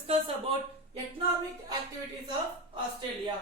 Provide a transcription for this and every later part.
discuss about economic activities of Australia.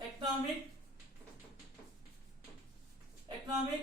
Economic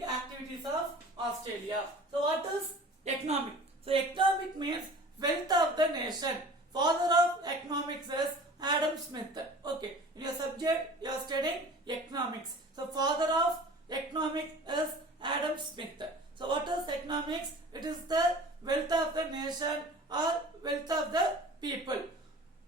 activities of Australia. So what is economic? So economic means wealth of the nation. Father of economics is Adam Smith. Okay, in your subject you are studying economics. So father of economics is Adam Smith. So what is economics? It is the wealth of the nation or wealth of the people.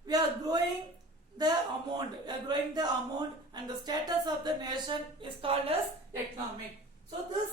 We are growing the amount. And the status of the nation is called as economic. So this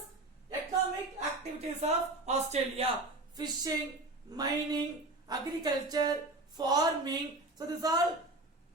economic activities of Australia, fishing, mining, agriculture, farming. So these are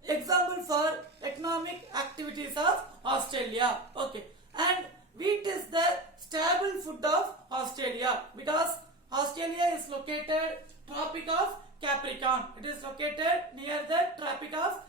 example for economic activities of Australia. Okay, and wheat is the staple food of Australia because Australia is located Tropic of Capricorn. It is located near the Tropic of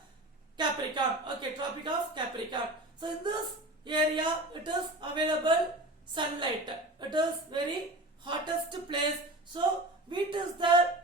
Capricorn. Okay, Tropic of Capricorn. So in this area it is available sunlight. It is very hottest place. So wheat is the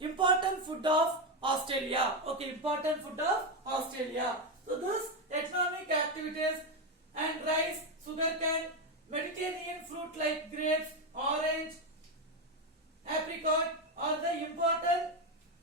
important food of Australia. Okay, important food of Australia. So this economic activities and rice, sugarcane, Mediterranean fruit like grapes, orange, apricot are the important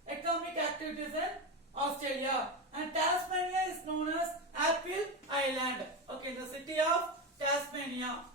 economic activities in Australia. And Tasmania is known as Apple Island. Okay, the city of Tasmania.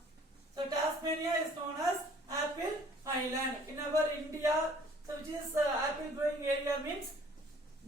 So Tasmania is known as Apple Island. In our India, so which is apple growing area means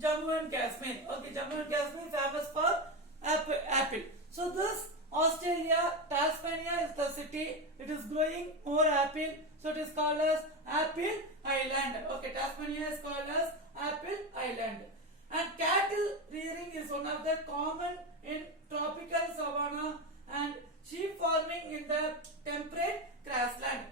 Jammu and Kashmir. Okay, Jammu and Kashmir is famous for apple. So this Australia, Tasmania is the city. It is growing more apple. So it is called as Apple Island. Okay, Tasmania is called as Apple Island. And cattle rearing is one of the common in tropical savanna and sheep farming in the temperate grassland.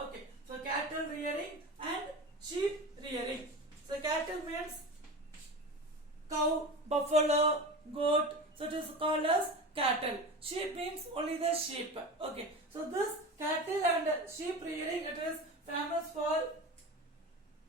Okay, so cattle rearing and sheep rearing. So cattle means cow, buffalo, goat. So it is called as cattle. Sheep means only the sheep. Okay, so this cattle and sheep rearing, it is famous for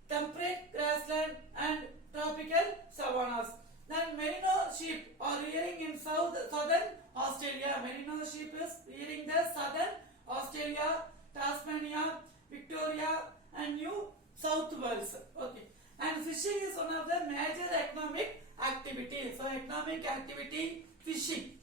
temperate grassland and tropical savannas. Then merino sheep are rearing in southern Australia. Merino sheep is rearing the southern Australia, Tasmania, Victoria and New South Wales. Okay, and fishing is one of the major economic activities. So economic activity, fishing.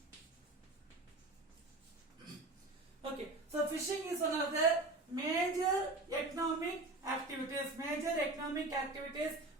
Okay, so fishing is one of the major economic activities.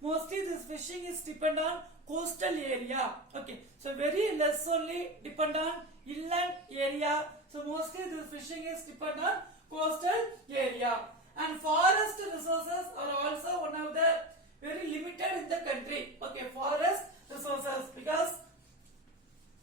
Mostly this fishing is depend on coastal area. Okay, so very less only depend on inland area. So mostly this fishing is depend on coastal area. And forest resources are also one of the very limited in the country. Okay, forest resources because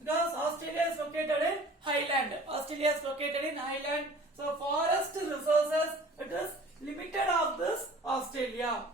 Australia is located in highland. So forest resources, it is limited of this Australia.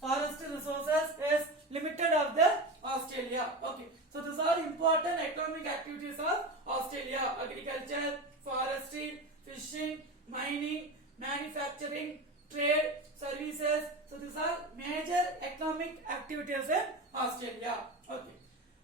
Forest resources is limited of the Australia. Okay, so these are important economic activities of Australia: agriculture, forestry, fishing, mining, manufacturing, trade, services. So these are major economic activities in Australia. Okay.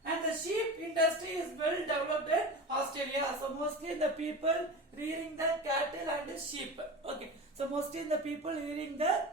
And the sheep industry is well developed in Australia. So mostly the people rearing the cattle and the sheep. Okay. So mostly the people rearing the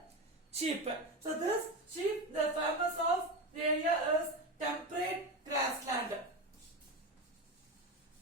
sheep. So this sheep, the famous of the area is temperate grassland.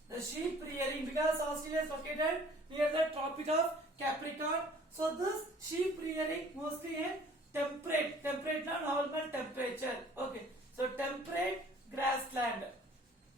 The sheep rearing because Australia is located near the Tropic of Capricorn. So this sheep rearing mostly in temperate, not normal temperature. Okay. So temperate grassland.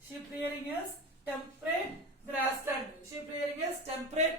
Sheep rearing is temperate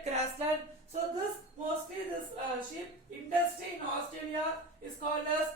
grassland. So this mostly this sheep industry in Australia is called as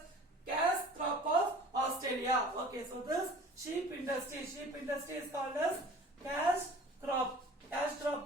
cash crop of Australia. Okay, so this sheep industry is called as cash crop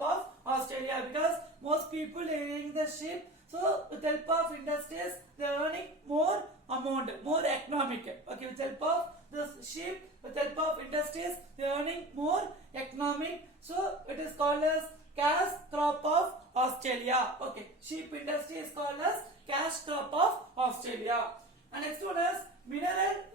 of Australia because most people rearing the sheep. So with help of industries, they are earning more amount, more economic. Okay, with help of this sheep, with help of industries, they are earning more economic. So it is called as cash crop of Australia. Okay, sheep industry is called as cash crop of Australia. And next one is mineral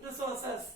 resources.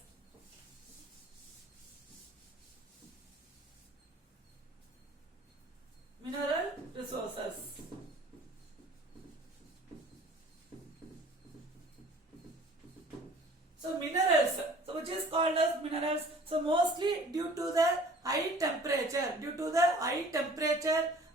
Mineral resources. So minerals, so which is called as minerals. So mostly due to the high temperature,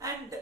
and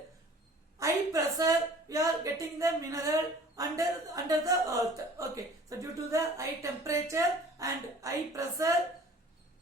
high pressure, we are getting the mineral under the earth. Okay, so due to the high temperature and high pressure,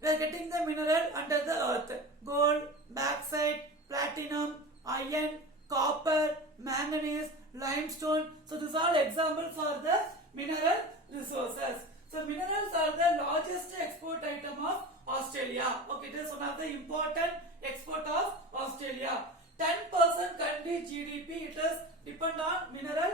we are getting the mineral under the earth. Gold, bauxite, platinum, iron, copper, manganese, limestone. So these are all examples for the mineral resources. So minerals are the largest export item of Australia. Okay, it is one of the important export of Australia. 10% country GDP, it is depend on mineral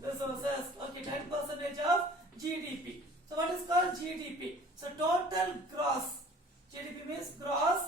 resources. Okay, 10% of GDP. So what is called GDP? So total gross. GDP means gross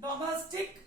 domestic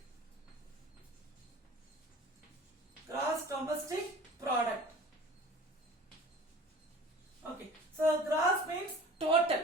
product. Okay, so gross means total.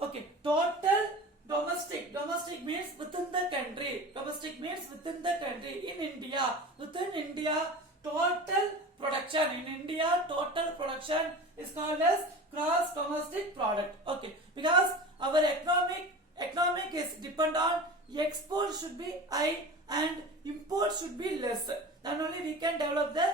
Okay, total domestic. Domestic means within the country. Domestic means within the country. In India, within India, total production. In India, total production is called as gross domestic product. Okay, because our economic is depend on export should be high and import should be less. Then only we can develop the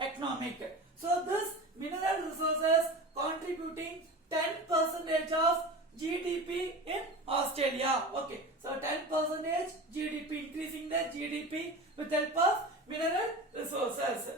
economic. So this mineral resources contributing 10% of GDP in Australia. Okay, so 10% GDP, increasing the GDP with help of mineral resources.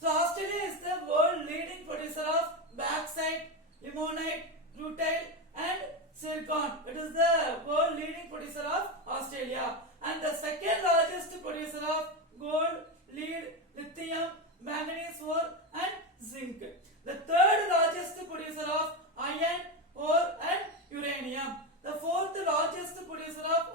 So Australia is the world leading producer of bauxite, limonite, rutile and silicon. It is the world leading producer of Australia and the second largest producer of gold, lead, lithium, manganese ore and zinc. The third largest producer of iron, ore and uranium. The fourth largest producer of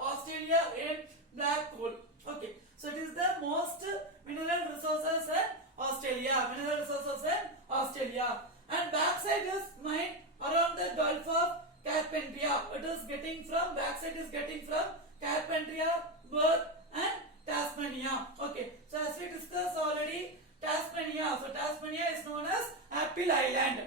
Australia in black coal. Okay, so it is the most mineral resources in Australia. Mineral resources in Australia. And bauxite is mined around the Gulf of Carpentria. It is getting from, bauxite is getting from Carpentria, Perth and Tasmania. Okay, so as we discussed already, Tasmania. So Tasmania is known as Apple Island.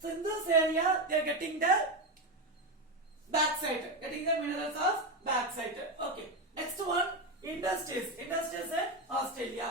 So in this area, they are getting the bauxite, getting the minerals of bauxite. Okay. Next one, industries. Industries in Australia.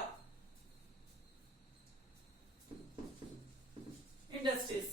Industries.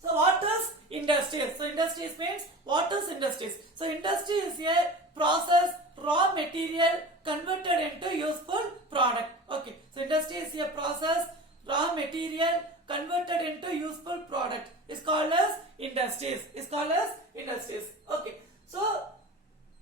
So what is industries? So industries means what is industries? So industry is a process, raw material converted into useful product. Okay. So industry is a process, raw material converted into useful product. Is called as industries. Is called as industries. Okay. So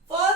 for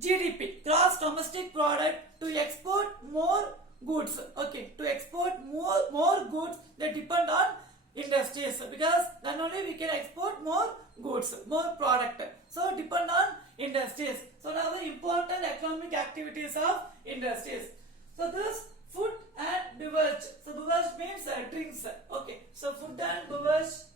GDP, gross domestic product, to export more goods. Okay. To export more goods, they depend on industries, because then only we can export more goods, more product. So depend on industries. So now the important economic activities of industries. So this food and beverage. So beverage means drinks. Okay. So food and beverage.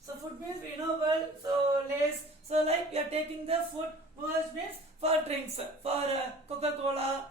So food means we know well. So Lays. So like we are taking the food. Beverage means for drinks. For Coca-Cola.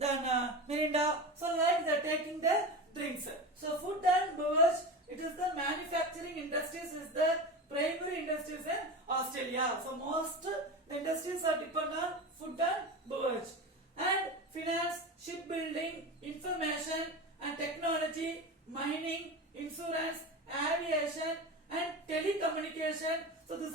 Then Mirinda. So like they are taking the drinks. So food and beverage. It is the manufacturing industries is the primary industries in Australia. So most the industries are dependent on food and beverage. And finance, shipbuilding, information and technology, mining, insurance, aviation and telecommunication. So these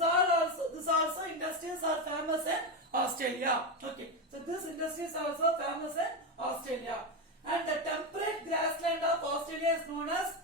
also industries are famous in Australia. Okay. So these industries are also famous in Australia. And the temperate grassland of Australia is known as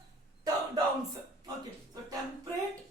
downs. Okay. So temperate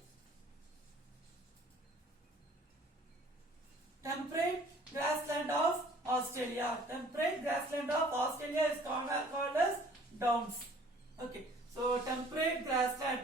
grassland of Australia. Temperate grassland of Australia is called as downs. Okay. So temperate grassland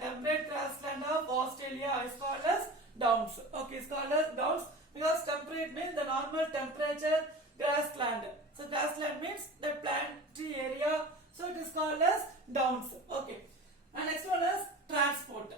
of Australia is called as downs. Okay, it's called as downs because temperate means the normal temperature grassland. So grassland means the planetary area. So it is called as downs. Okay. And next one is transport.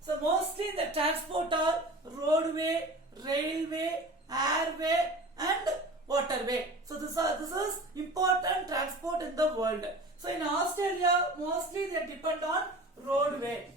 So mostly the transport are roadway, railway, airway and waterway. So this is important transport in the world. So in Australia, mostly they depend on roadway.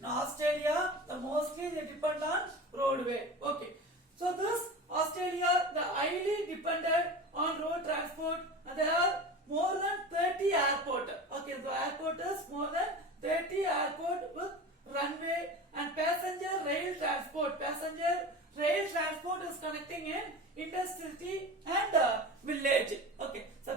In Australia, mostly they depend on roadway. Okay. So this Australia, the highly dependent on road transport, and there are more than 30 airport. Okay, the airport is more than 30 airport with runway and passenger rail transport. Passenger rail transport is connecting in intercity and village. Okay, so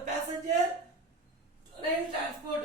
passenger rail transport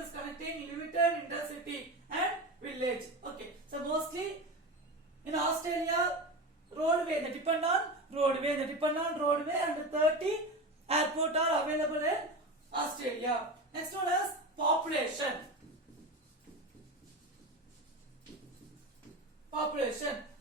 is connecting limited intercity and village. Okay, so mostly in Australia, roadway, they depend on roadway, and 30 airport are available in Australia. Next one is population.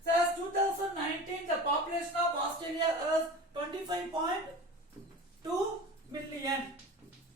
So as 2019, the population of Australia is 25.2 million.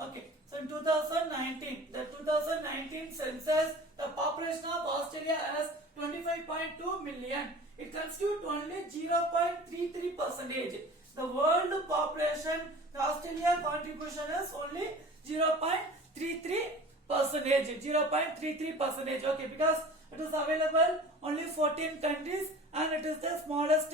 Okay, so in 2019, the 2019 census, the population of Australia is 25.2 million. It constitutes only 0.33%. The world population, the Australia contribution is only 0.33%. 0.33%. Okay, because it is available only 14 countries and it is the smallest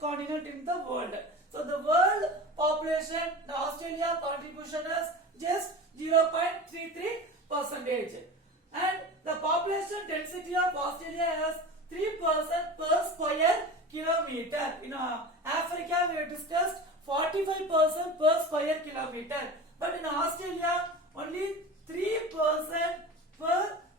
continent in the world. So the world population, the Australia contribution is just 0.33%. And the population density of Australia is 3% per square kilometer. In Africa, we have discussed 45% per square kilometer. But in Australia, only 3% per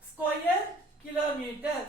square kilometer.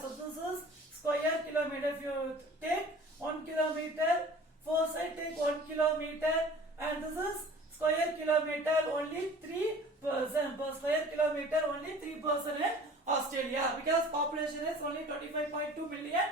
So this is square kilometer. If you take 1 kilometer, four side take 1 kilometer, and this is square kilometer, only 3%. Per square kilometer, only 3% in Australia, because population is only 25.2 million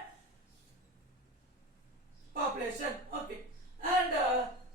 population. Okay, and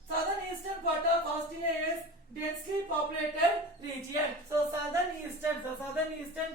southern eastern part of Australia is densely populated region. So southern eastern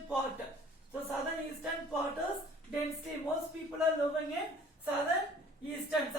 part. So southern eastern part is densely. Most people are living in southern eastern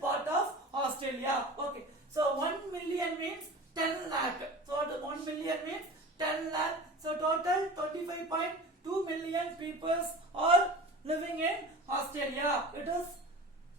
part of Australia. Okay. So 1 million means 10 lakh. So 1 million means 10 lakh. So total 25.2 million people are living in Australia. It is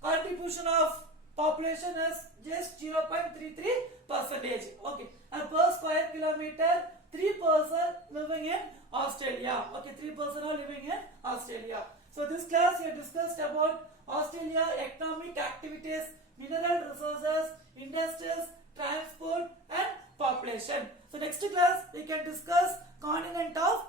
contribution of population is just 0.33%. Okay, and per square kilometer, 3% living in Australia. Okay, 3% are living in Australia. So this class we have discussed about Australia economic activities, mineral resources, industries, transport and population. So next class we can discuss continent of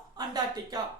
Antarctica.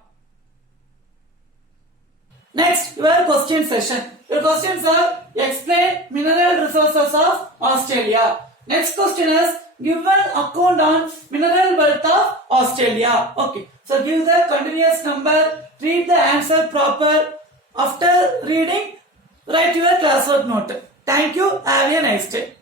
Next, your question session. Your questions are: explain mineral resources of Australia. Next question is: give an account on mineral wealth of Australia. Okay, so give the continuous number, read the answer proper. After reading, write your classwork note. Thank you. Have a nice day.